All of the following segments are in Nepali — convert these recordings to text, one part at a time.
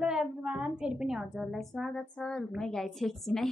हेलो एभ्रिवान, फेरि पनि हजुरलाई स्वागत छ। रुममै गाइस एकछिन है,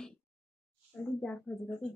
अलिक जाग खोजेको कि।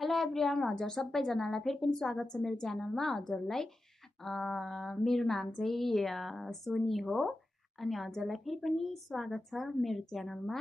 हेलो एभ्रिवान, हजुर सबैजनालाई फेरि पनि स्वागत छ मेरो च्यानलमा। हजुरलाई मेरो नाम चाहिँ सोनी हो अनि हजुरलाई फेरि पनि स्वागत छ मेरो च्यानलमा।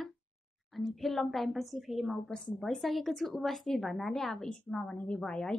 अनि फेरि लङ टाइमपछि फेरि म उपस्थित भइसकेको छु। उपस्थित भन्नाले अब स्कुलमा भनेकै भयो है।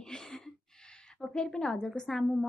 अब फेरि पनि हजुरको सामु म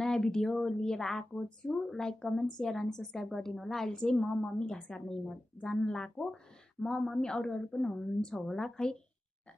नयाँ भिडियो लिएर आएको छु। लाइक कमेन्ट सेयर अनि सब्सक्राइब गरिदिनु होला। अहिले चाहिँ म मम्मी घाँस काट्न जान लागेको। म मम्मी अरू पनि हुनुहुन्छ होला, खै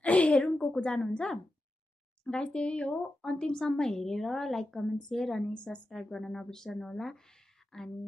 हेरौँ को जानुहुन्छ। गाइस त्यही हो, अन्तिमसम्म हेरेर लाइक कमेन्ट सेयर अनि सब्सक्राइब गर्न नबिर्सनु होला। अनि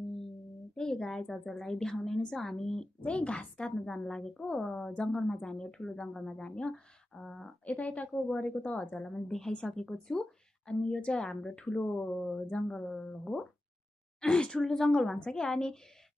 त्यही गाइस हजुरलाई देखाउने नै छ। हामी चाहिँ घाँस काट्न जान लागेको, जङ्गलमा जाने हो, ठुलो जङ्गलमा जाने हो। यताको गरेको त हजुरलाई मैले देखाइसकेको छु। अनि यो चाहिँ हाम्रो ठुलो जङ्गल हो। ठुलो जङ्गल भन्छ कि, अनि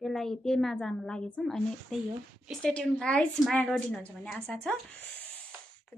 त्यहीमा जान लागेछौँ। अनि त्यही हो, स्टे ट्युन गाइस, माया गरिदिनुहुन्छ भन्ने आशा छ।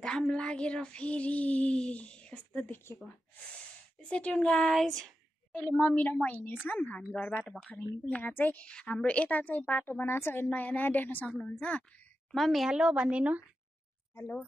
घाम लागेर फेरि कस्तो देखेको, स्टे ट्युन गाइस। अहिले मम्मी र म हिँड्नेछौँ हामी घरबाट भर्खर हिँडेको। यहाँ चाहिँ हाम्रो यता चाहिँ बाटो बनाएको छ, नयाँ नयाँ देख्न सक्नुहुन्छ। मम्मी हेलो भनिदिनु। हेलो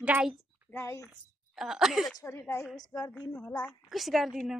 गाइज गाइज, मेरो छोरीलाई उस गरिदिनु होला। कुछ गरिदिनु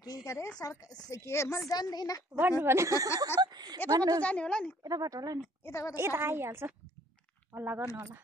के गरे सरकार के मैले जान्दैन भन्नु भन्नु यताबाट जाने होला नि, यताबाट होला नि, यताबाट यता आइहाल्छ, हल्ला गर्नु होला।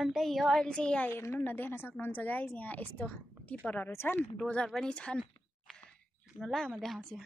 अनि त्यही हो, अहिले चाहिँ यहाँ हेर्नु न, देख्न सक्नुहुन्छ गाइज, यहाँ यस्तो टिपरहरू छन्, डोजर पनि छन्। हेर्नु ल, म देखाउँछु।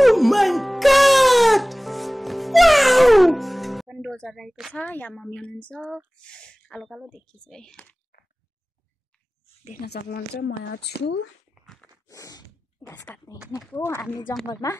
Oh my God, wow! पनि डोजर रहेको छ। यहाँ मम्मी हुनुहुन्छ, कालो कालो देखिन्छ है, देख्न सक्नुहुन्छ। म यहाँ छु घाँस काट्ने हिँडेको। हामी जङ्गलमा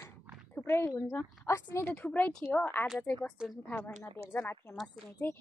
थुप्रै हुन्छ, अस्ति नै त थुप्रै थियो, आज चाहिँ कस्तो हुन्छ थाहा भएन। धेरैजना थियौँ, अस्ति नै चाहिँ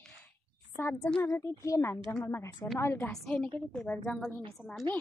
7 जना जति थियौँ हामी जङ्गलमा घाँस काट्नु। अहिले घाँस छैन कि, त्यही भएर जङ्गल हिँडेछौँ हामी।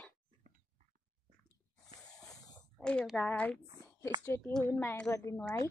यो गाइस स्टे ट्युन, माया गरिदिनु है,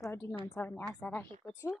गरिदिनुहुन्छ भन्ने आशा राखेको छु।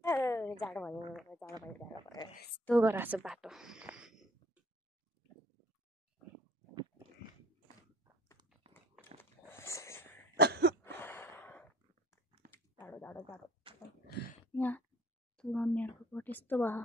जाडो भयो, जाडो भयो, जाडो भयो, यस्तो गराएको छ बाटो। जाडो जाडो जाडो, यहाँ मम्मीहरूको कोट यस्तो भयो।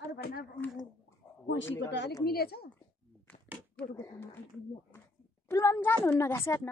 अरू भएन मसीको त अलिक मिलेछ। फुलमा पनि जानुहुन्न घाँस काट्न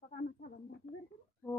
पकाउनु छ भने हो।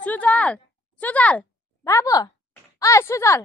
सुजल सुजल बाबु, सुजल,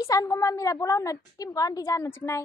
ईशानको मम्मीलाई बोलाउ न, तिमीको आन्टी जानुहुन्छ कि नाइ?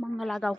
मङ्गला गाउँ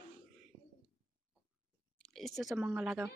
यस्तो छ, मङ्गला गाउँ।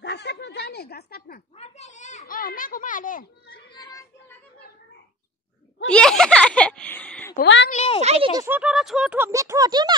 घाँस काट्न जाने, घाँस काट्न नाकोमा हाले वाङले अहिले छोटो र छोटो बेठो हट्यो न,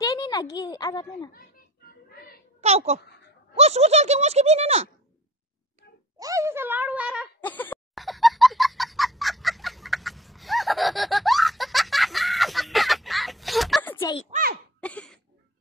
त्यही नि न कि आज नै न काउको ओस उजल के ओस के बिन न ए यो त लाडु आरा चाहिँ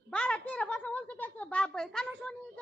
12-13 वर्ष ओल्छ त्यसको बाप कानो सोनी त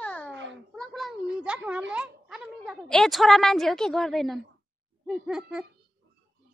पुलङ पुलङ हिजाको हामीले कानो मिजाको ए छोरा मान्छे हो के गर्दैनन्।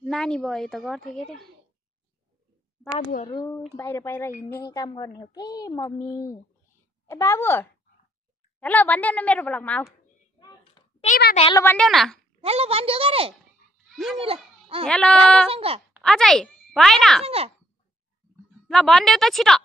नानी भयो त गर्थे के रे, बाबुहरू बाहिर बाहिर हिँड्ने काम गर्ने हो के मम्मी। ए बाबु हेलो भनिदेऊ न, मेरो ब्लगमा आऊ, त्यही बात हेलो भनिदेऊ न। हेलो भन्दियो गरे निनीले हेलो अझै भएन ल भनिदेऊ त छिटो।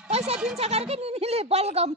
पैसा दिन्छ गरे के निनीले बलगम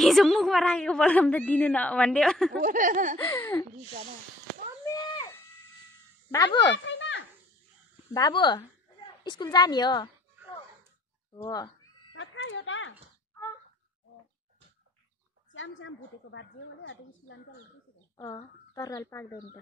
हिजो मुखमा राखेको बलगम त दिनु न भनिदेऊ। बाबु बाबु स्कुल जाने हो? हो श्याम श्याम भुटेको बात जे होला त स्कुल अन्त तरल पाक्दैन त।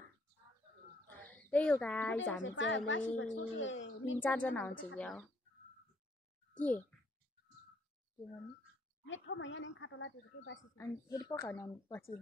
त्यही हो गाइस, हामी चाहिँ अहिले 3-4 जना हुन्छ क्या। के भन्नु मेट्रोमा यहाँ नै खाटोला त्यो बासी अनि फेरि पकाउने अनि पछि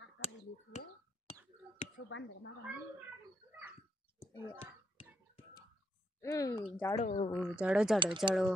डक्टरले थियो सो बान्धेर नगर्नु ए जाडो जाडो जाडो जाडो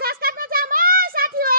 घाँस काट्न जाम साथी हो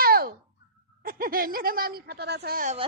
मेरो मामी खतरा छ अब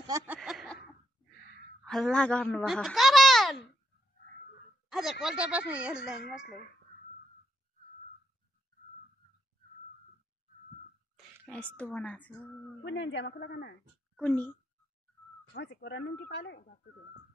हल्ला गर्नुभयो करण आज कोल्टा बस्नु हेर्दै मसले यस्तो बनाएको छु कुन जामा खुला खाना कुन्नी हजुर कोरण निम्ति पाले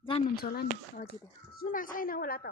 जान्नुहुन्छ होला नि हजुर सुना छैन होला त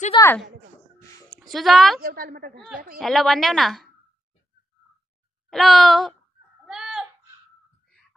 सुजल सुजल एउटाले मात्र घाँस ल्याएको हेलो भन्देऊ न हेलो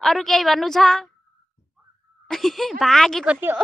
अरू केही भन्नु छ भागेको थियो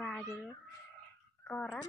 भाग्यो करण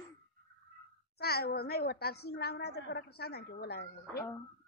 नै होटार सिंह लामरा चाहिँ कोराको साधा थियो होला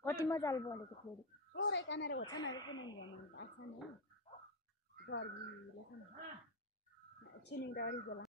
कति मजाले बोलेको थियो थोरै कानेर होछ न कुन आछ नि गर्मीले छिनिङ डरी गेला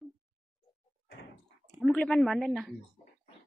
मुखले पनि भन्दैन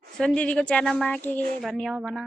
सोन दिदीको च्यानलमा के भन्ने हो भन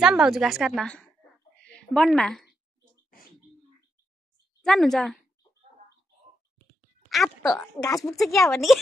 जाम भाउजू घाँस काट्न वनमा जानुहुन्छ आत्त घाँस पुग्छ क्या भन्ने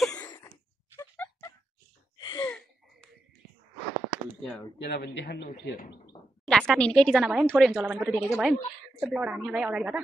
घाँस काट्ने नि केटीजना भयो नि थोरै हुन्छ होला भनेको त धेरै चाहिँ भयो नि यस्तो ब्लड हान्ने भाइ अगाडिबाट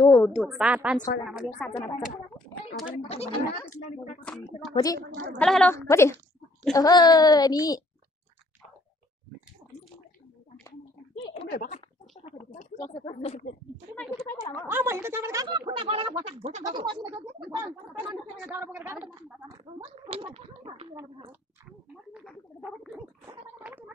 दो 4 5 6 जना मैले 7 जना भएको होजी हेलो हेलो होजी ओहो नि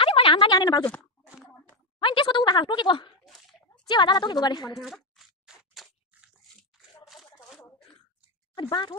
अरे मैले हान्दा नि आनेन भाउजू होइन त्यसको त उभा टोकेको चेवा दादा टोकेको गरे अनि बाटो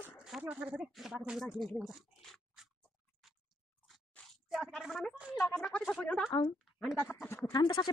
हामी त सबसे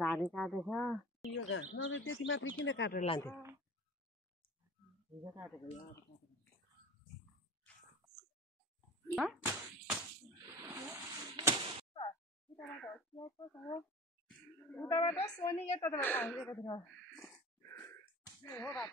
धारी काट्दैछ यो घाँस नभए त्यति मात्रै किन काटेर लान्थ्यो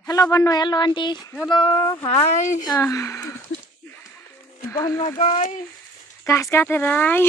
हेलो भन्नु हेलो आन्टी हेलो हाई बनमा गई घाँस काटेर आइ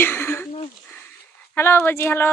हेलो बजी हेलो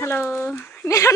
हेलो मेरो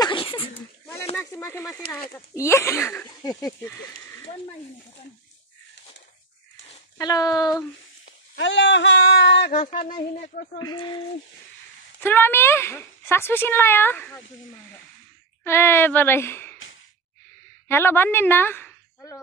मलाई माथि माथि माथि राखेको हेलो हेलो हा घाँस काट्न हिँडेको सोनी ठुलो मम्मी सास पिसिन लायो ए बरै हेलो भन्दिन न हेलो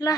ल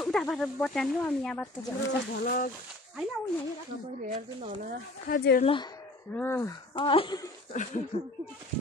उताबाट बटान अनि यहाँबाट भनक हैन उ यहाँ राख्नु पहिले हेर्दिनु होला हजुर ल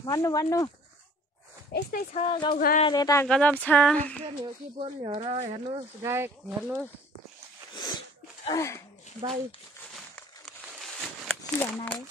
भन्नु भन्नु यस्तै छ गाउँघर यता गजब छ हो कि बोल्ने हो र हेर्नुहोस् गायक हेर्नुहोस् बाई सियाना आयो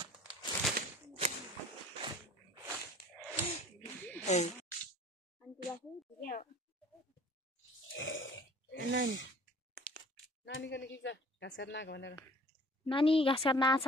नानी नानीको नि खिच्छ घाँस काट्न आएको भनेर नानी घाँस काट्न आछ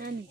नानी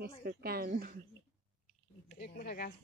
यसको कान एक मुठा घाँस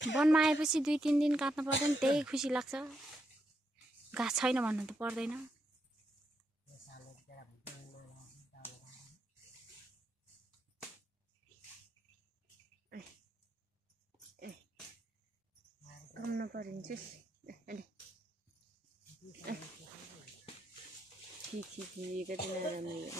वनमा आएपछि 2-3 दिन काट्न पर्दैन त्यही खुसी लाग्छ घाँस छैन भन्नु त पर्दैन कम नपरिन्छस् अलि छि छि छि कति नराम्रो यो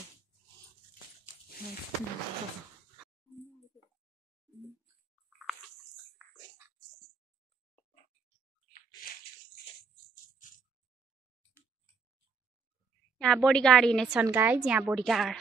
यहाँ बडीगार्ड हिँडेछन् गाइज यहाँ बडीगार्ड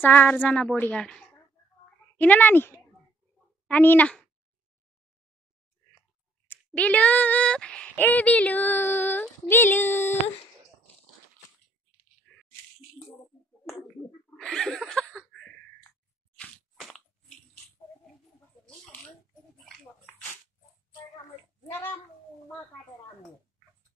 4 जना बडीगार्ड हिँड नानी नानी हिँड बिलु ए बिलु बिलु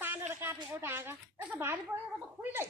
तानेर काटेको एउटा हाँगा यसो भारी परेको त खुइलै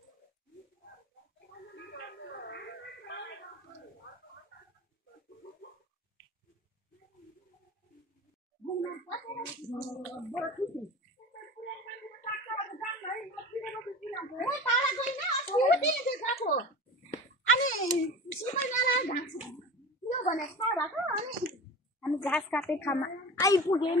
हामी घाँस काट्ने ठाउँमा आइपुग्यौँ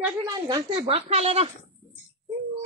जेठीलाई घाँस चाहिँ भक फालेर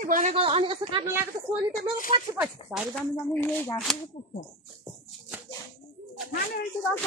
भनेको अनि यसो काट्न लाग्यो त सोनी त मेरो पछि पछि भारी जानु जानु यही घाँस पुग्छ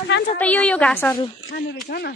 खान्छ त यो घाँसहरू खानु रहेछ न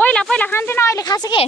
पहिला पहिला खान्थेन अहिले खान्छ के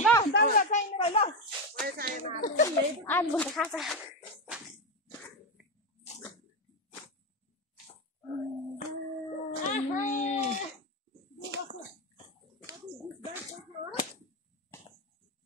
आज भोलि त खान्छ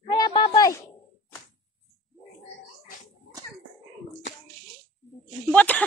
Hai babai. Bota.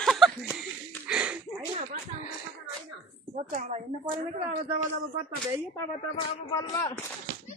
बच्चाहरूलाई हिँड्नु परेन कि अब जब जब बच्चा भ्याइयो तब तब अब बल्ल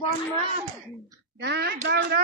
वनमा घाँस दाउरा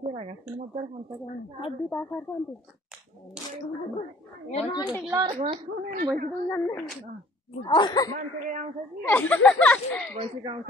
केरा घाँस मजाले खान्छ क्या अद्भुत आकार छ नि मान्छेले आउँछ कि भैँसीको आउँछ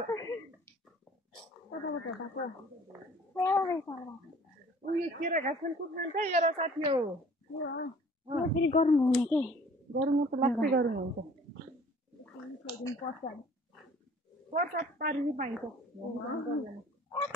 उयो केरा घाँस पनि कुद्नु त हेर साथी हो फेरि गरौँ हुने के गरौँ त लाग्छ गरौँ हुन्छ पर्छ पारी पाइन्छ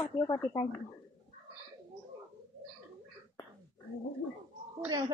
कति कति पाइन्छ पुर्याउँछ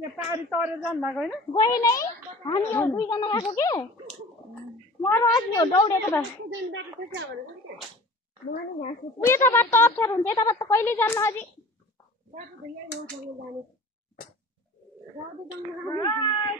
यहाँ पारी तरेर जानु भएको होइन गए नै हामी यो 2 जना गएको के मरो आज यो दौडेको त उयो त बात त अप्ठ्यारो हुन्छ यता बात त कहिले जान्न अझै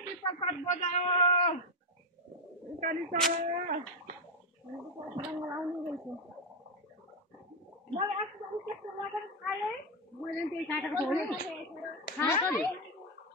पिपल पात बजायो उकाली चढेर लाउने रहेछ मलाई आफू त्यस्तो लगेर खाएँ मैले त्यही काटेको हो नि खाएको नि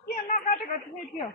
के नकाटेको थिएँ त्यो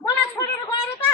मलाई छोडेर गएर त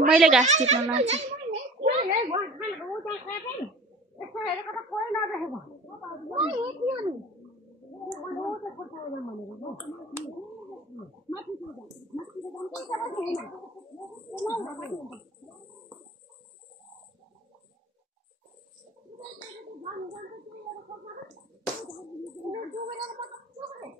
मैले घाँस टिप्न लाग्छु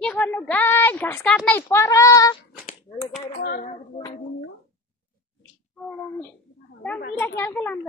के गर्नु गाइस घाँस काट्नै पर्यो टङ्कीलाई ख्यालकै लान्छ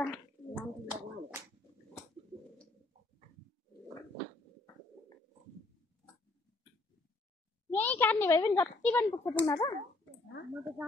यही काट्ने भए पनि जति पनि पुग्छ पुग्न त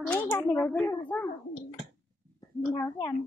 यही काट्ने भए पनि पुग्छ ढिलाउ के हामी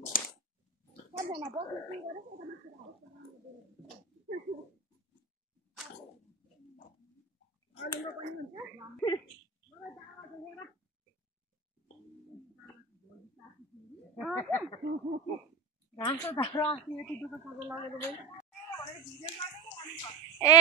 ए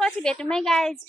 पछि भेटौँ है गाइज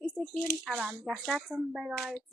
यस्तै टिम अब हामी घाँस काट्छौँ बाई बाई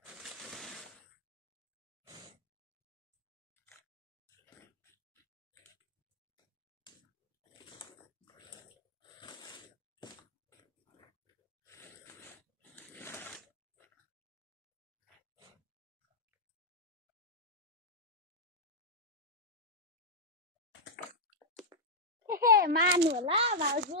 मान्नु होला भाउजू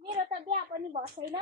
मेरो त बिहा पनि भएको छैन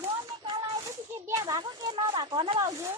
मर्ने काल आएपछि के बिहा भएको के नभएको हो न भाउजू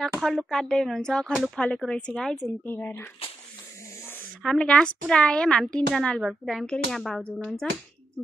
यहाँ खलुक काट्दै हुनुहुन्छ खलुक फलेको रहेछ गाइज अनि त्यही भएर हामीले घाँस पुरा आयौँ हामी 3 जनाले भएर पुरा आयौँ के अरे यहाँ भाउजू हुनुहुन्छ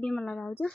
बिमला भाउजू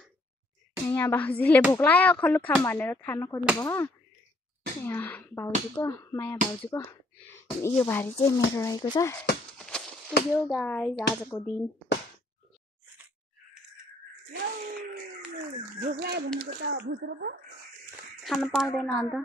यहाँ भाउजूले भोक लाग्यो खलुक खाऊँ भनेर खान खोज्नु भयो यहाँ भाउजूको माया भाउजूको यो भारी चाहिँ मेरो रहेको छ पुग्यो गाइज आजको दिन भोक लाग्यो भनेको त भुत्रो पो खानु पाउँदैन अन्त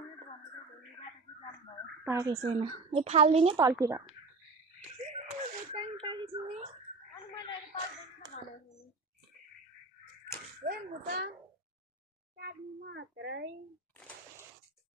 पाके छैन यो फाल्दिने तलतिर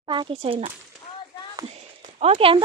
पाके छैन ओके अन्त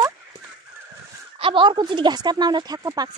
अब अर्कोचोटि घाँस काट्न आउँदा ठ्याक्क पाक्छ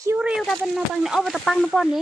के हो र एउटा पनि नपाक्ने अब त पाक्नु पर्ने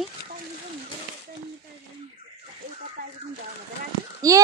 ए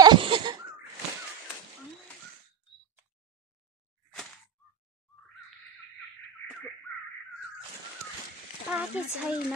पाके छैन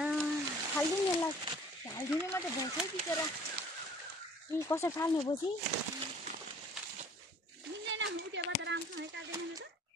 हालिदिनेलाई हालिदिने मात्रै भन्छ है टिचर ए कसरी फाल्ने पछि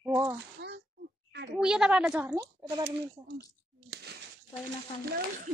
हो ऊ यताबाट झर्ने यताबाट मिल्छ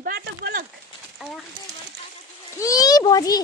बाटो बलक यी भजी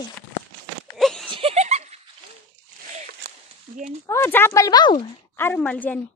ओ जाप मैले बाउ आरु मैले ज्यानी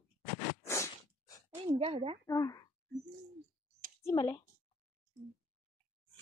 मैले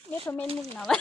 मेरो मेन मुख नभए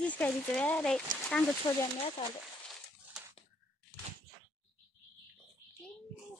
जिस्काइदिन्छ रे टाङ्को छोड्याउने चल्यो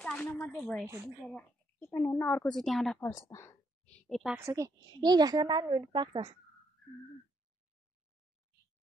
काट्न मात्रै भएको बिचरा के पनि हुन्न अर्कोचोटि आउँदा फल्छ त ए पाक्छ के यही घाँस काट्नु पाक्छ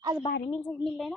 आज भारी मिल्छ मिल्दैन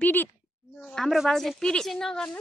पीडित हाम्रो बाबु पीडित नगर्नु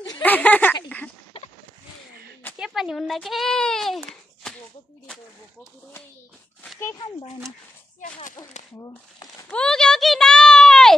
के पनि हुन्न के केही खानु भएन पुग्यो कि नै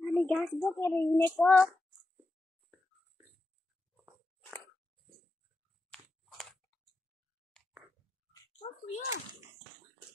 अनि घाँस बोकेर हिँडेको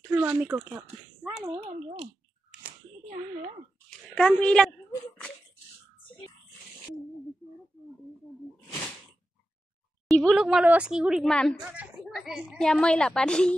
ठुलो मम्मीको क्या कामको इला बुलुक malo oski gurik man ya मैला पारी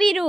बिरु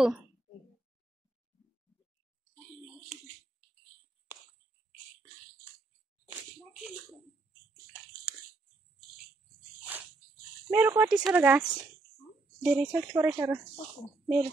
मेरो कति छ र घाँस धेरै छ थोरै छ र मेरो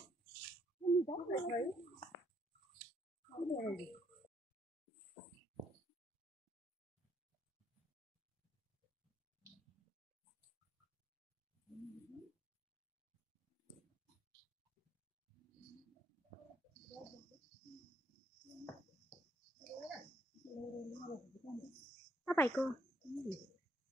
तपाईँको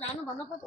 जानु भन्नु पर्छ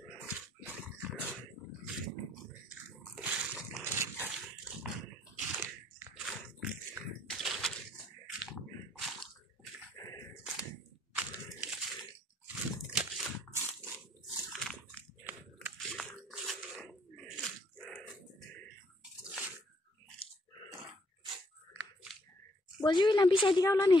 बोजू इला बिसाइदिएर होला नि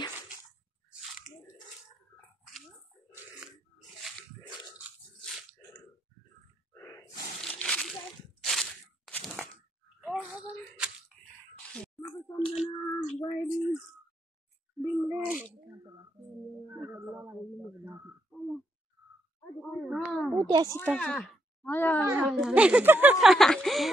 त्यहाँ शीतल छ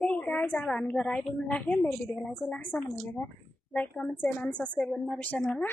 त्यही गाइज अब हामी घर आइपुग्नु लाग्यो मेरो भिडियोलाई चाहिँ लास्टसम्म हेरेर लाइक कमेन्ट सेयर अनि सब्सक्राइब गर्न नबिर्सनु होला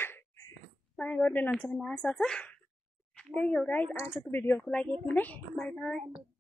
माया गरिदिनुहुन्छ भन्ने आशा छ त्यही हो गाइज आजको भिडियोको लागि यति नै बाई बाई